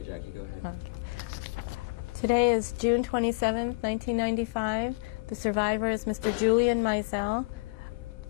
Okay, Jackie, go ahead. Okay. Today is June 27th, 1995. The survivor is Mr. Julian Mysels.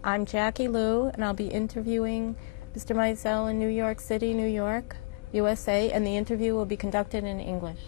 I'm Jackie Lou, and I'll be interviewing Mr. Mysels in New York City, New York, USA, and the interview will be conducted in English.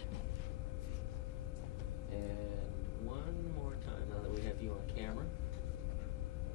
And one more time, now that we have you on camera.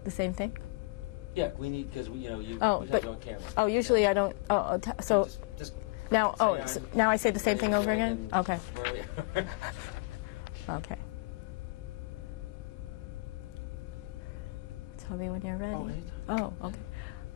The same thing? Yeah, we need, because we, you have you on camera. Oh, usually I don't. So just now, now I say the same thing over again. Okay. Okay. Tell me when you're ready. Oh, okay.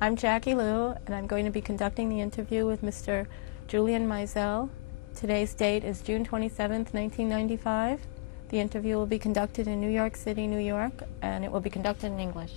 I'm Jackie Lou, and I'm going to be conducting the interview with Mr. Julian Mysels. Today's date is June 27th, 1995. The interview will be conducted in New York City, New York, and it will be conducted in English.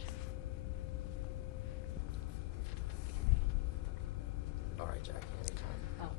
All right, Jackie, anytime. Okay.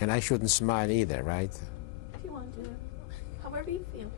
And I shouldn't smile either, right? If you want to, however you feel.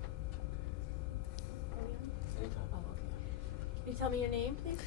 Anytime. Oh, okay. Can you tell me your name, please?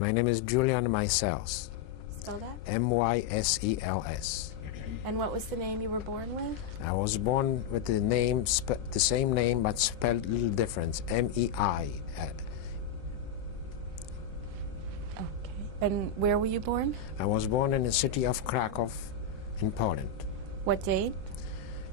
My name is Julian Mysels. Spell that. M-Y-S-E-L-S. And what was the name you were born with? I was born with the name, the same name, but spelled a little different. M-E-I. Okay. And where were you born? I was born in the city of Krakow in Poland. What date?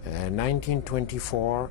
1924,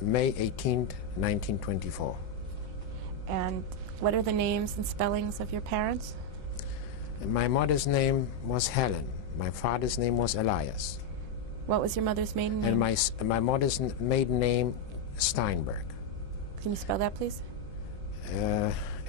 May 18th, 1924. And what are the names and spellings of your parents? My mother's name was Helen. My father's name was Elias. What was your mother's maiden name? And my mother's maiden name, Steinberg. Can you spell that, please?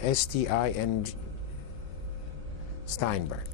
S-T-I-N-G, Steinberg.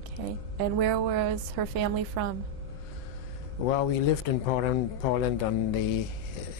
Okay. And where was her family from? Well, we lived in Poland on the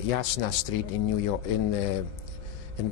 Jasna Street in New York. In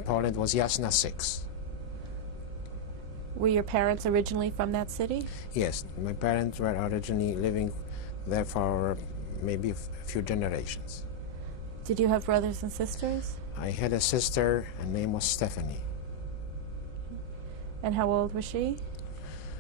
Poland was Jasna 6. Were your parents originally from that city? Yes, my parents were originally living there for maybe a few generations. Did you have brothers and sisters? I had a sister, her name was Stephanie. And how old was she?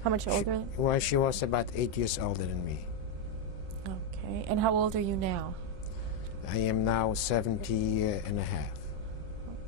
How much older? Well, she was about 8 years older than me. Okay. And how old are you now? I am now 70 and a half.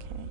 Okay.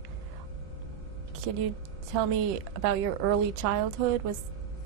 Can you tell me about your early childhood?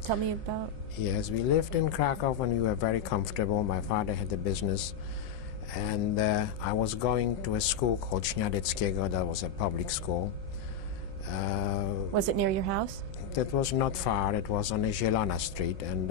Tell me about... Yes, we lived in Krakow and we were very comfortable. My father had a business, and I was going to a school called Śniadeckiego. That was a public school. Was it near your house? That was not far. It was on the Zielona Street, and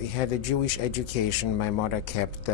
we had a Jewish education. My mother kept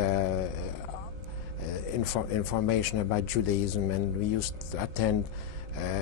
information about Judaism, and we used to attend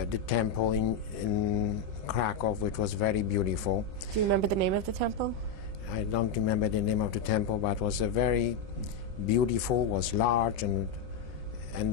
the temple in Krakow, which was very beautiful. Do you remember the name of the temple? I don't remember the name of the temple, but it was a very beautiful, was large, and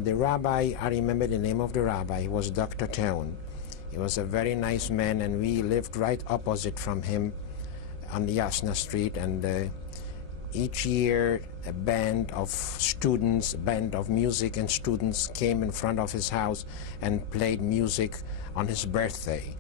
the rabbi, I remember the name of the rabbi, he was Dr. Tape1. He was a very nice man, and we lived right opposite from him on the Jasna Street, and each year a band of students, a band of music and students came in front of his house and played music on his birthday.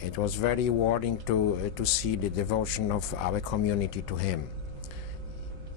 It was very rewarding to see the devotion of our community to him.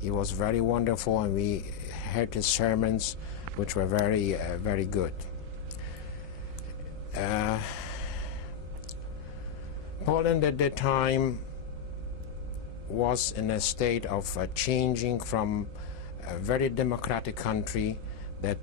He was very wonderful, and we heard his sermons, which were very, very good. Poland at that time was in a state of changing from a very democratic country that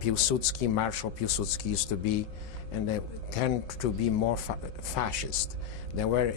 Piłsudski, Marshal Piłsudski used to be, and they tend to be more fascist. There were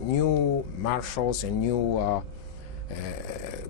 new marshals and new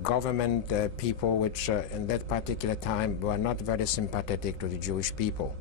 government people which in that particular time were not very sympathetic to the Jewish people.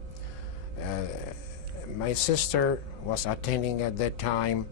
My sister was attending at that time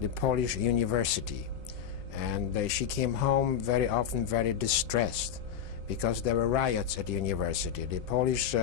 the Polish university, and she came home very often very distressed because there were riots at the university. The Polish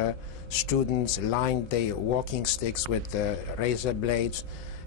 students lined their walking sticks with razor blades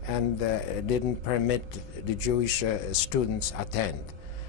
and didn't permit the Jewish students attend.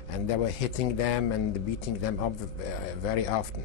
And they were hitting them and beating them up very often.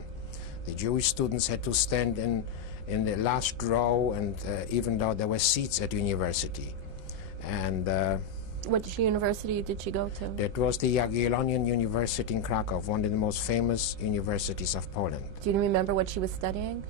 The Jewish students had to stand in the last row, and even though there were seats at the university. And Which university did she go to? that was the Jagiellonian University in Krakow, one of the most famous universities of Poland. Do you remember what she was studying?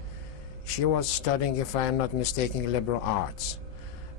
She was studying, if I am not mistaken, liberal arts.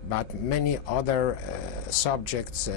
But many other subjects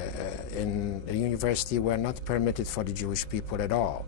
in the university were not permitted for the Jewish people at all.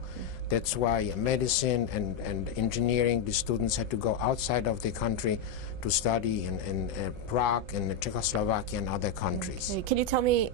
That's why medicine and engineering, the students had to go outside of the country to study in Prague and Czechoslovakia and other countries. Okay. Can you tell me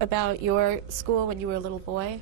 about your school when you were a little boy?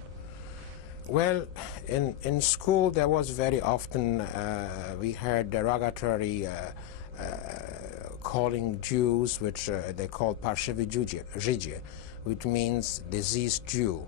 Well, in school there was very often, we heard derogatory calling Jews, which they called Parszywi Żydzi, which means diseased Jew.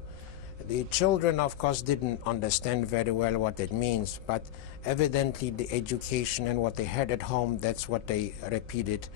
The children, of course, didn't understand very well what it means, but evidently the education and what they had at home, that's what they repeated,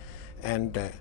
and that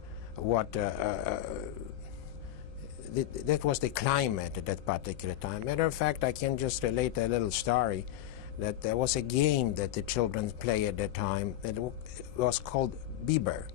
was the climate at that particular time. Matter of fact, I can just relate a little story, that there was a game that the children played at that time, that was called Bieber.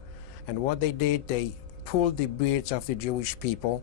And what they did, they pulled the beards of the Jewish people,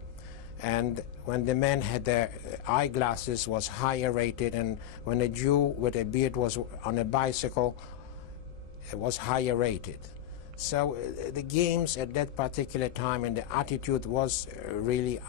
and when the men had their eyeglasses was higher rated, and when a Jew with a beard was on a bicycle, it was higher rated. So the games at that particular time and the attitude was really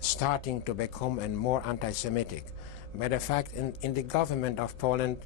starting to become and more anti-Semitic. Matter of fact, in the government of Poland,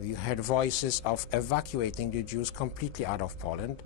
you had voices of evacuating the Jews completely out of Poland.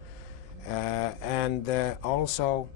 And also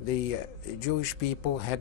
the Jewish people had,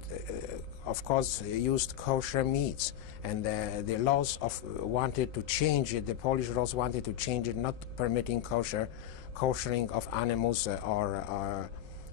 of course, used kosher meats, and the laws wanted to change it. The Polish laws wanted to change it, not permitting koshering of animals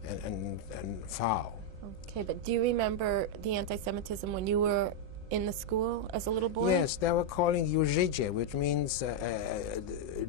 and fowl. Okay, but do you remember the anti-Semitism when you were in the school as a little boy? Yes, they were calling you Żydzie, which means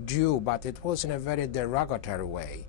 Jew, but it was in a very derogatory way.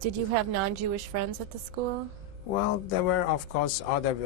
Did you have non-Jewish friends at the school? Well, there were, of course, other,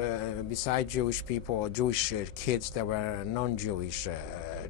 besides Jewish people, or Jewish kids, there were non-Jewish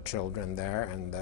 children there, and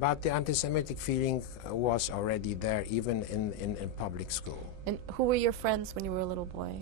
but the anti-Semitic feeling was already there, even in public school. And who were your friends when you were a little boy?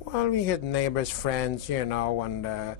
Well, we had neighbors, friends, you know, and matter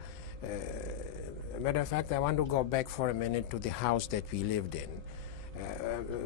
of fact, I want to go back for a minute to the house that we lived in.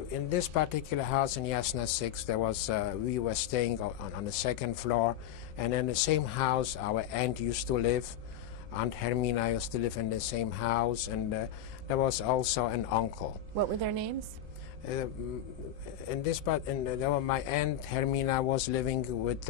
In this particular house in Jasna 6, there was, we were staying on the second floor, and in the same house our aunt used to live. Aunt Hermina used to live in the same house, and there was also an uncle. What were their names? In this part, my aunt Hermina was living with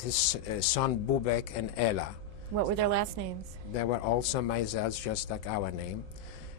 his son Bubek and Ella. What were their last names? They were also Mysels, just like our name.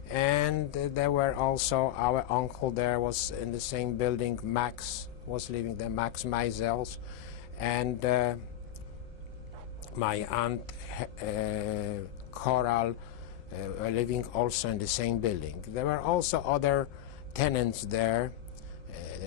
And there were also, our uncle there was in the same building, Max was living there, Max Mysels, and my aunt Coral were living also in the same building. There were also other tenants there,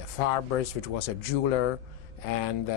Farbers, which was a jeweler, and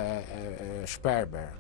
Sperber.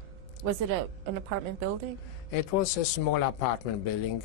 Was it an apartment building? It was a small apartment building,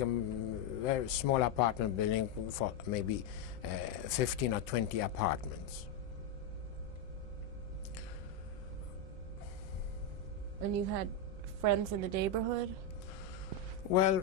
very small apartment building for maybe 15 or 20 apartments. And you had friends in the neighborhood? Well,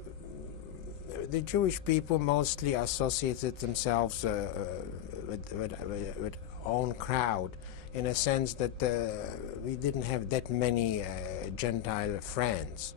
the Jewish people mostly associated themselves with own crowd, in a sense that we didn't have that many Gentile friends.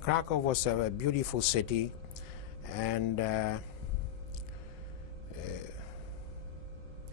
Krakow was a beautiful city, and how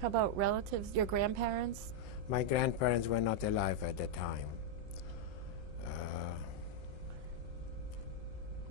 about relatives, your grandparents? My grandparents were not alive at the time.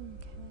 Okay.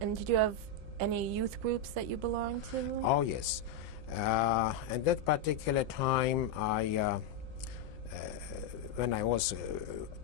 And did you have any youth groups that you belonged to? Oh, yes. At that particular time, when I was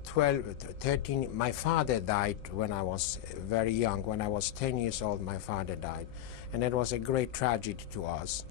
12, 13, my father died when I was very young. When I was 10 years old, my father died. And it was a great tragedy to us.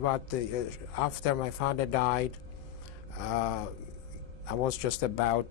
But after my father died, I was just about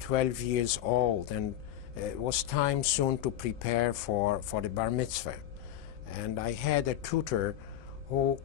12 years old, and it was time soon to prepare for the bar mitzvah. And I had a tutor who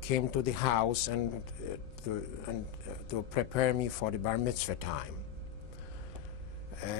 came to the house and to prepare me for the bar mitzvah time.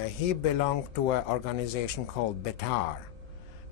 He belonged to an organization called Betar,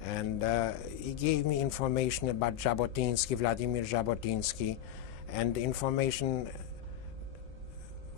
and he gave me information about Jabotinsky, Vladimir Jabotinsky, and the information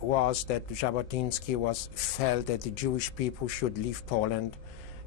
was that Jabotinsky felt that the Jewish people should leave Poland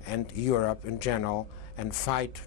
and Europe in general and fight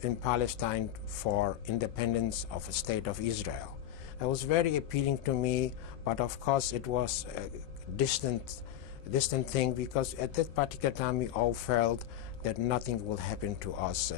in Palestine for independence of a state of Israel. It was very appealing to me, but of course it was a distant thing, because at that particular time we all felt that nothing will happen to us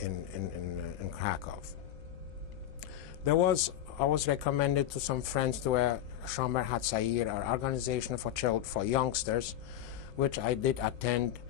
in Krakow. I was recommended to some friends to a Shomer HaTzair, an organization for youngsters, which I did attend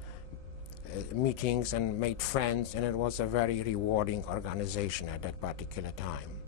meetings and made friends, and it was a very rewarding organization at that particular time.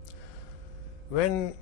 When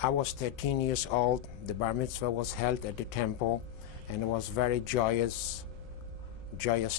I was 13 years old, the bar mitzvah was held at the temple, and it was very joyous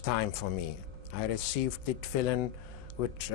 time for me. I received the tefillin, which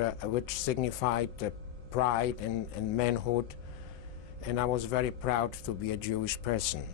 signified pride and manhood, and I was very proud to be a Jewish person.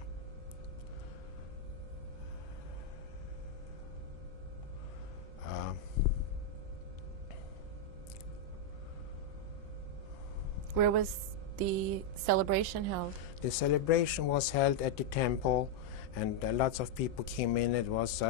Where was the celebration held? The celebration was held at the temple, and lots of people came in. It was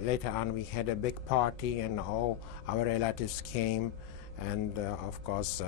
later on we had a big party, and all our relatives came, and of course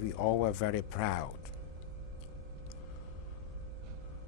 we all were very proud.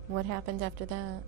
What happened after that?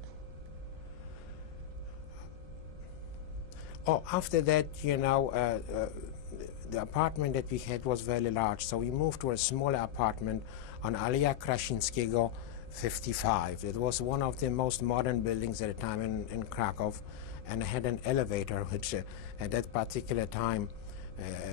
Oh, after that, the apartment that we had was very large, so we moved to a smaller apartment on Alea Kraszinskiego 55. It was one of the most modern buildings at the time in Krakow, and had an elevator, which at that particular time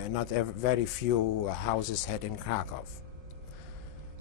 not very few houses had in Krakow.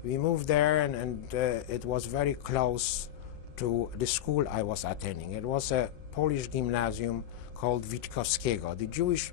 We moved there, and it was very close to the school I was attending. It was a Polish gymnasium called Witkowskiego. The Jewish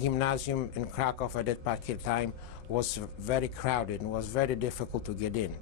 gymnasium in Krakow at that particular time was very crowded and was very difficult to get in.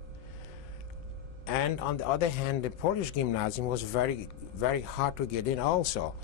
And on the other hand, the Polish gymnasium was very, very hard to get in also.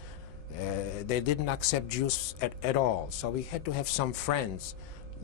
They didn't accept Jews at all, so we had to have some friends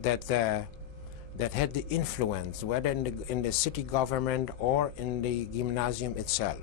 that had the influence, whether in the city government or in the gymnasium itself.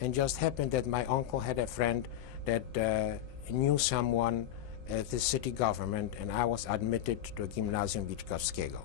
And just happened that my uncle had a friend that knew someone at the city government, and I was admitted to Gymnasium Witkowskiego.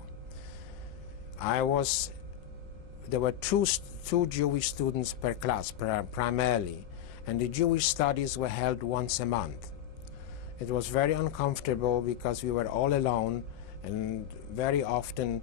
There were two Jewish students per class, primarily, and the Jewish studies were held once a month. It was very uncomfortable because we were all alone, and very often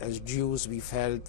as Jews we felt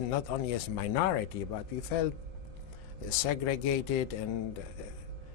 not only as minority, but we felt segregated and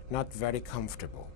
not very comfortable.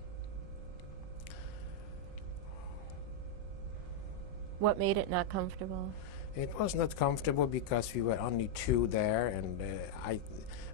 What made it not comfortable? It was not comfortable because we were only two there, and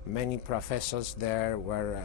many professors there were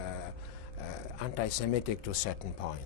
anti-Semitic to a certain point.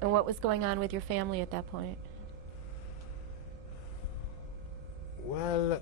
And what was going on with your family at that point? Well,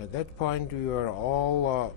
at that point we were all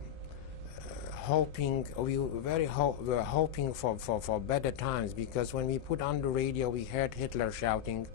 hoping, we were hoping for better times, because when we put on the radio we heard Hitler shouting,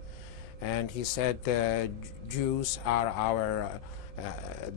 and he said Jews are our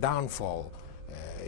downfall,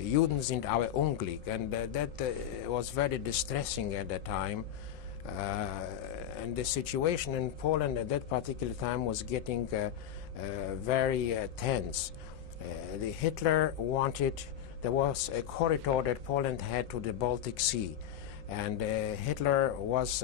Juden sind our Unglück, and that was very distressing at the time. And the situation in Poland at that particular time was getting very tense. The Hitler wanted, there was a corridor that Poland had to the Baltic Sea, and Hitler was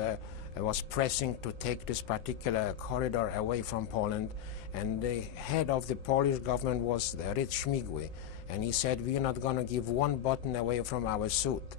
pressing to take this particular corridor away from Poland, and the head of the Polish government was Ryd Śmigły, and he said, we're not going to give one button away from our suit.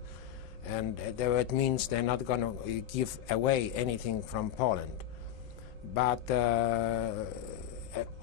And it means they're not going to give away anything from Poland. But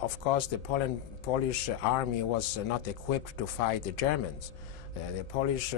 of course, the Polish army was not equipped to fight the Germans. The Polish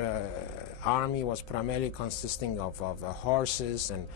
army was primarily consisting of horses, and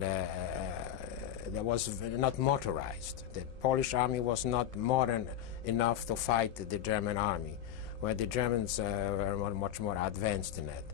there was not motorized. The Polish army was not modern enough to fight the German army, where the Germans were much more advanced in it.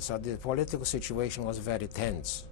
So the political situation was very tense.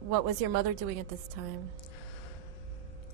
What was your mother doing at this time?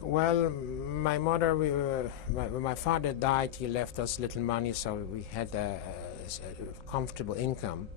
Well, my mother, my father died. He left us little money, so we had a comfortable income.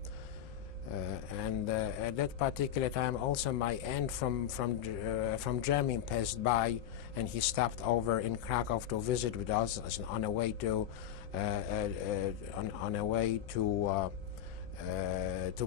And at that particular time, also my aunt from Germany passed by, and he stopped over in Krakow to visit with us on a way to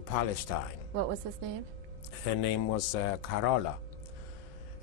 Palestine. What was his name? Her name was Carola.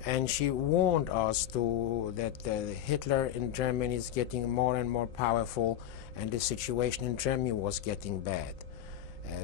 And she warned us that Hitler in Germany is getting more and more powerful, and the situation in Germany was getting bad.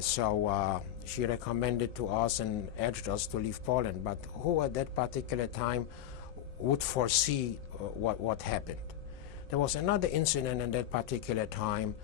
So she recommended to us and urged us to leave Poland. But who at that particular time would foresee what happened? There was another incident at that particular time.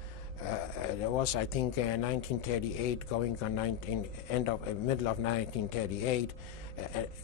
There was, I think, 1938, going on middle of 1938.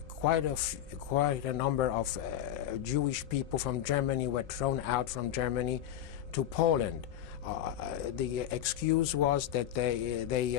Quite a number of Jewish people from Germany were thrown out from Germany to Poland. The excuse was that they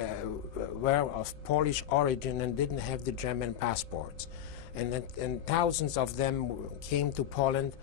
were of Polish origin and didn't have the German passports. And thousands of them came to Poland,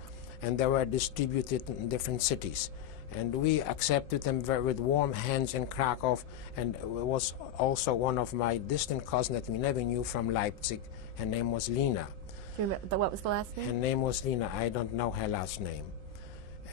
and they were distributed in different cities. And we accepted them with warm hands in Krakow, and it was also one of my distant cousins that we never knew from Leipzig. Her name was Lina. Do you remember, what was the last name? Her name was Lina. I don't know her last name.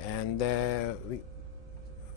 And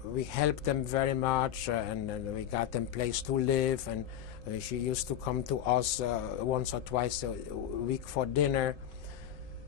we helped them very much, and we got them place to live, and she used to come to us once or twice a week for dinner.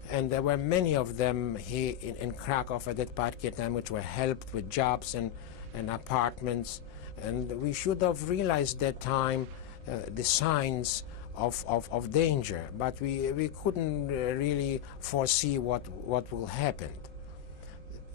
And there were many of them here in Krakow at that particular time, which were helped with jobs and apartments. And we should have realized that time the signs of danger, but we couldn't really foresee what will happen.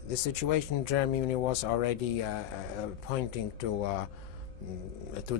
The situation in Germany was already pointing to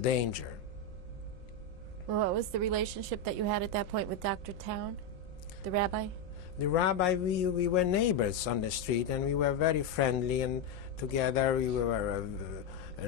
danger. Well, what was the relationship that you had at that point with Dr. Town, the rabbi? The rabbi, we were neighbors on the street, and we were very friendly, and together we were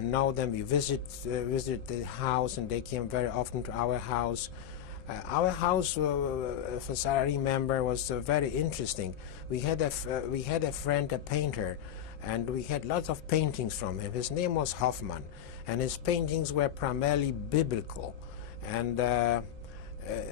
know them. We visit the house, and they came very often to our house. Our house, as I remember, was very interesting. We had a friend, a painter, and we had lots of paintings from him. His name was Hoffman, and his paintings were primarily biblical. And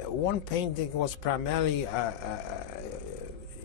one painting was primarily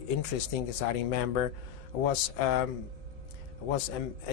interesting, as I remember, was a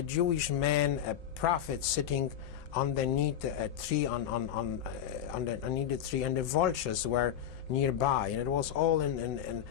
Jewish man, a prophet, sitting underneath a tree underneath the tree, and the vultures were nearby, and it was all in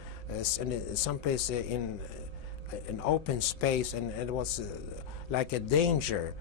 someplace in an open space, and it was like a danger.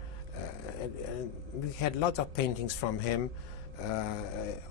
And we had lots of paintings from him,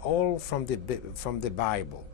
all from the Bible.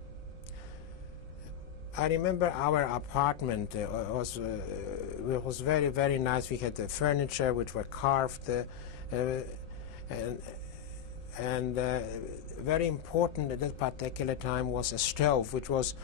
I remember our apartment was very, very nice. We had the furniture which were carved, and very important at that particular time was a stove, which was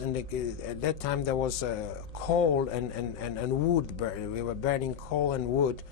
at that time there was coal and wood. We were burning coal and wood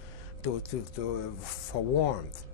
for warmth,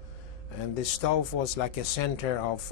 and the stove was like a center of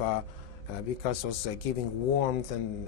because it was giving warmth and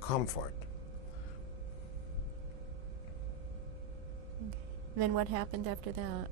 comfort. Okay. Then what happened after that?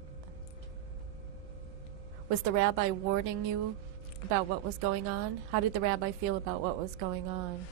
Was the rabbi warning you about what was going on? How did the rabbi feel about what was going on?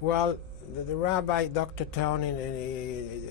Well, the rabbi, Dr. Town,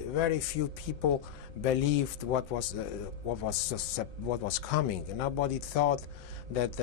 very few people believed what was coming. Nobody thought that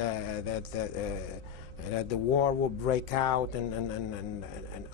the war would break out and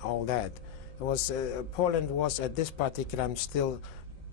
all that. It was Poland was at this particular time still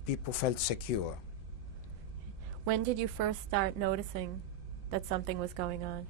people felt secure. When did you first start noticing that something was going on?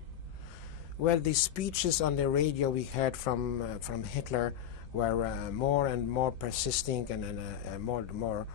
Well, the speeches on the radio we heard from Hitler were more and more persisting and more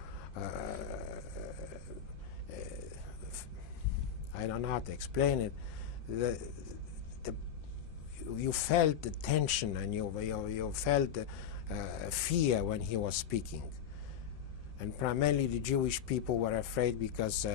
I don't know how to explain it. You felt the tension and you felt fear when he was speaking. And primarily the Jewish people were afraid because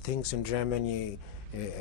things in Germany,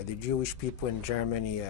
the Jewish people in Germany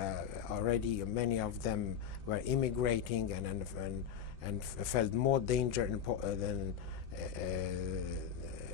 already, many of them were immigrating and felt more danger than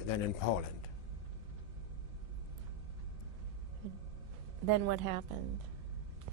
in Poland. Then what happened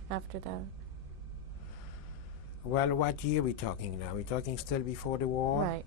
after that? Well, what year are we talking now? We're talking still before the war? Right.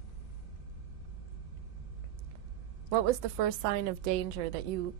What was the first sign of danger that you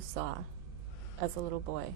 saw as a little boy?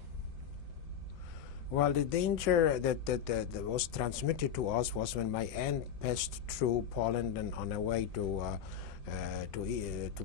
Well, the danger that was transmitted to us was when my aunt passed through Poland and on her way to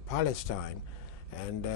Palestine, and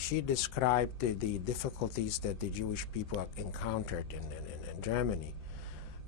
she described the difficulties that the Jewish people encountered in Germany.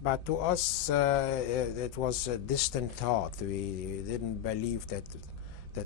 But to us, it was a distant thought. We didn't believe that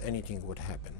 anything would happen.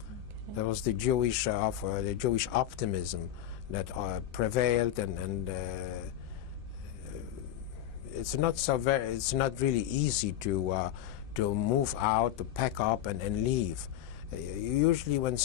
Okay. There was the Jewish optimism that prevailed, and it's not really easy to move out, to pack up and leave. Usually, when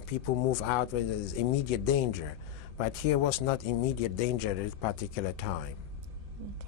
people move out, there's immediate danger. But here was not immediate danger at this particular time.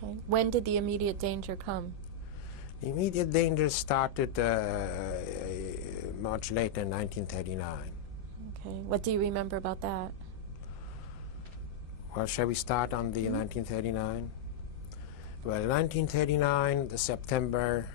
Okay. When did the immediate danger come? The immediate danger started much later, in 1939. Okay. What do you remember about that? Well, shall we start on the 1939? Well, 1939, the September,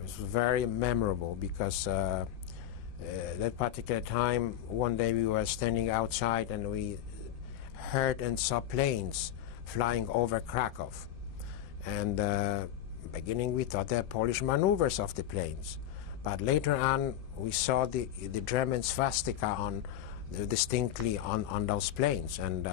was very memorable because that particular time, one day we were standing outside and we heard and saw planes flying over Krakow. And beginning we thought they're Polish maneuvers of the planes. But later on we saw the German swastika distinctly on those planes, and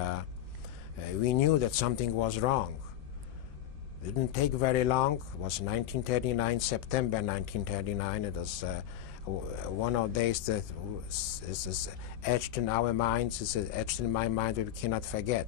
we knew that something was wrong. It didn't take very long. It was 1939, September 1939. It was one of the days that is etched in our minds, is etched in my mind that we cannot forget.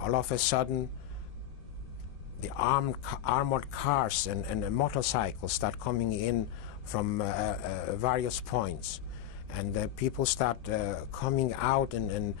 All of a sudden, the armored cars and motorcycles start coming in from various points, and people start coming out and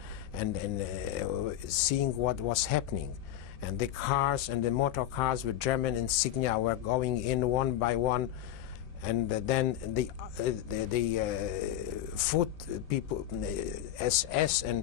seeing what was happening. And the cars and the motor cars with German insignia were going in one by one, and then the foot people, SS and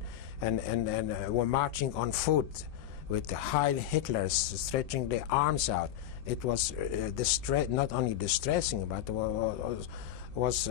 were marching on foot with the Heil Hitlers stretching their arms out. It was not only distressing, but was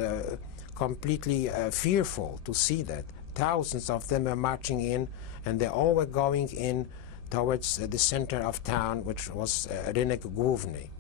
completely fearful to see that. Thousands of them were marching in, and they all were going in towards the center of town, which was Rynek Główny.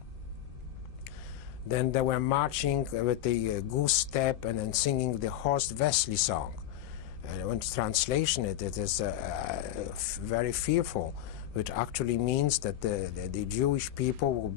Then they were marching with the goose step and then singing the Horst Wessely song. When translation it is very fearful, which actually means that the Jewish people will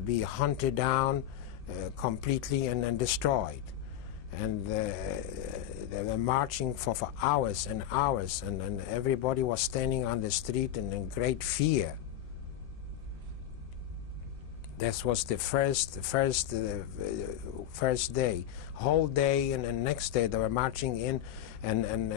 be hunted down completely and destroyed. And they were marching for hours and hours, and everybody was standing on the street in great fear. This was the first day. Whole day and the next day they were marching in and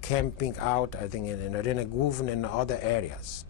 camping out, I think, in Rynek Główny and other areas.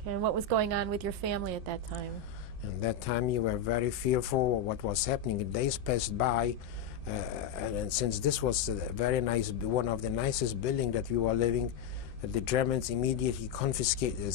Okay, and what was going on with your family at that time? At that time you were very fearful of what was happening. Days passed by, and since this was a very nice, one of the nicest buildings that we were living, the Germans immediately confiscated,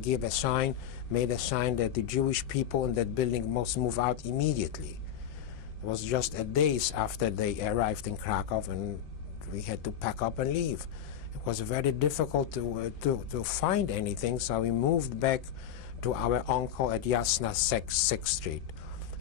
gave a sign, made a sign that the Jewish people in that building must move out immediately. It was just a days after they arrived in Krakow, and we had to pack up and leave. It was very difficult to find anything, so we moved back to our uncle at Jasna 6th Street,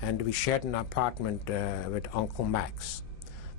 and we shared an apartment with Uncle Max.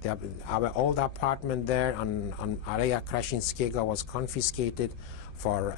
Our old apartment there on Aleja Krasinskiego was confiscated for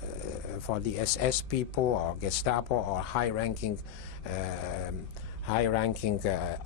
the SS people or Gestapo or high-ranking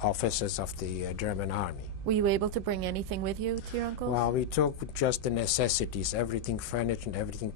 officers of the German army. Were you able to bring anything with you to your uncle's? Well, we took just the necessities. Everything, furniture and everything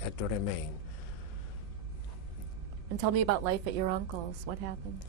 had to remain. And tell me about life at your uncle's. What happened?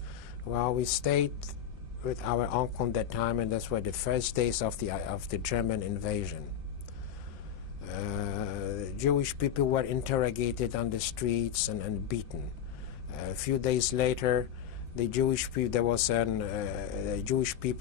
Well, we stayed with our uncle at that time, and those were the first days of the German invasion. Jewish people were interrogated on the streets and beaten. A few days later, the Jewish people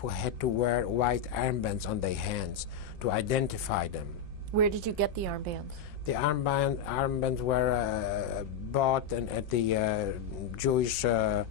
had to wear white armbands on their hands to identify them. Where did you get the armbands? The armbands were bought at the Jewish in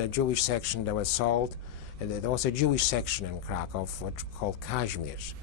a Jewish section that was sold. And there was a Jewish section in Krakow, what's called Kazimierz.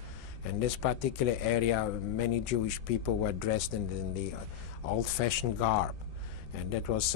In this particular area, many Jewish people were dressed in the old-fashioned garb. And that was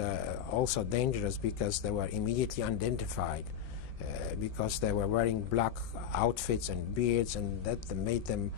also dangerous because they were immediately identified because they were wearing black outfits and beards, and that made them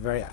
very,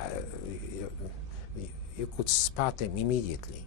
you could spot them immediately.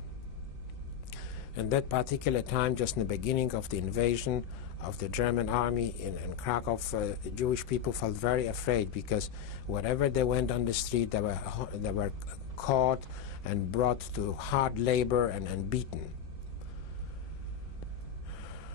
And that particular time, just in the beginning of the invasion of the German army in Krakow, the Jewish people felt very afraid because wherever they went on the street, they were caught and brought to hard labor and beaten.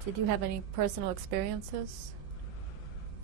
Did you have any personal experiences?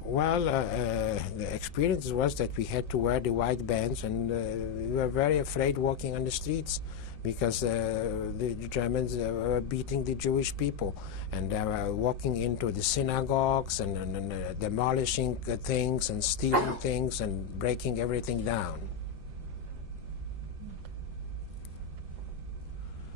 Well, the experience was that we had to wear the white bands, and we were very afraid walking on the streets because the Germans were beating the Jewish people, and they were walking into the synagogues and demolishing things and stealing things and breaking everything down.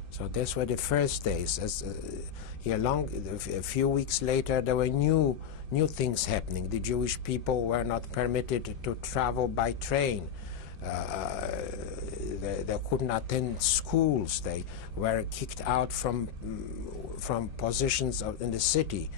So these were the first days. A few weeks later, there were new things happening. The Jewish people were not permitted to travel by train. They couldn't attend schools. They were kicked out from positions in the city.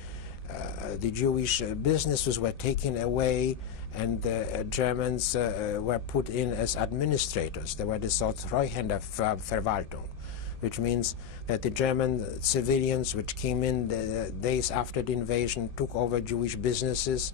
The Jewish businesses were taken away, and the Germans were put in as administrators. They were the Treuhänderverwaltung, which means that the German civilians, which came in the days after the invasion, took over Jewish businesses,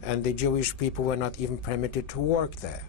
and the Jewish people were not even permitted to work there.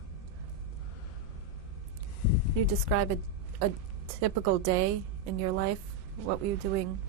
Can you describe a typical day in your life? What were you doing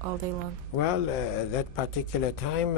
all day long? Well, that particular time,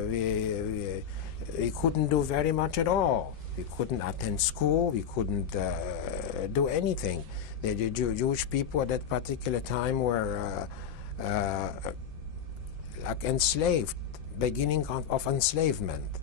we couldn't do very much at all. We couldn't attend school. We couldn't do anything. The Jewish people at that particular time were like enslaved, beginning of enslavement.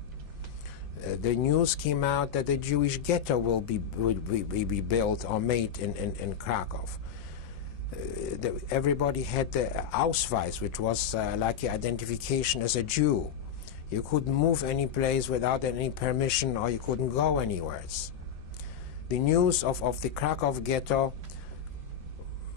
The news came out that the Jewish ghetto will be built or made in Krakow. Everybody had the Ausweis, which was like your identification as a Jew. You couldn't move any place without any permission, or you couldn't go anywhere. The news of the Krakow ghetto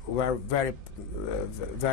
were very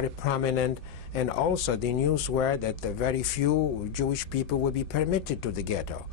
prominent, and also the news were that very few Jewish people would be permitted to the ghetto.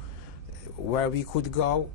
Where we could go,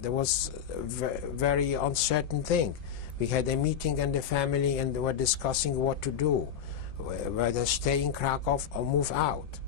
there was a very uncertain thing. We had a meeting in the family, and they were discussing what to do, whether stay in Krakow or move out.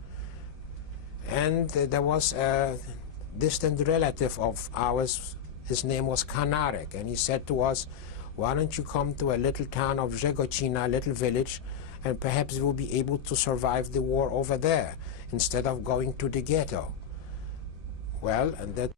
And there was a distant relative of ours. His name was Kanarek, and he said to us, "Why don't you come to a little town of Żegocina, a little village, and perhaps we'll be able to survive the war over there instead of going to the ghetto." Well, and that